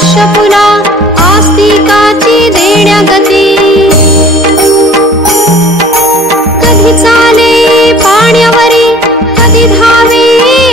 कश्यपुला आस्तिकाची देण्या गती। कधी चाले पाण्यावरी कधी धावे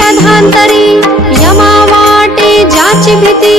अधांतरी, यमा वाटे ज्याची भीती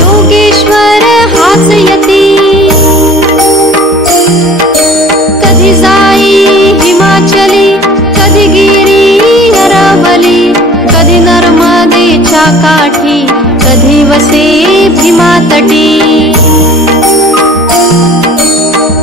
योगेश्वर हाच यती। कधी जाई हिमाचली कधी गिरी अरवली, कधी नर्मदेच्या काठी कधी वसे भीमातटी।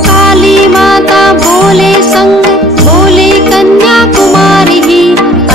काली माता बोले संग बोले कन्याकुमारी ही,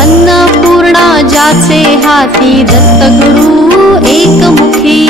अन्नपूर्णा ज्याचे हाती दत्तगुरु एकमुखी।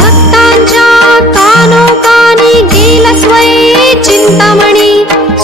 भक्तांच्या कानोकानी गेला स्वये चिंतामणी,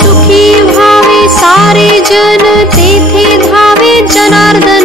सुखी व्हावे सारे जन तेथे धावे जनार्दन।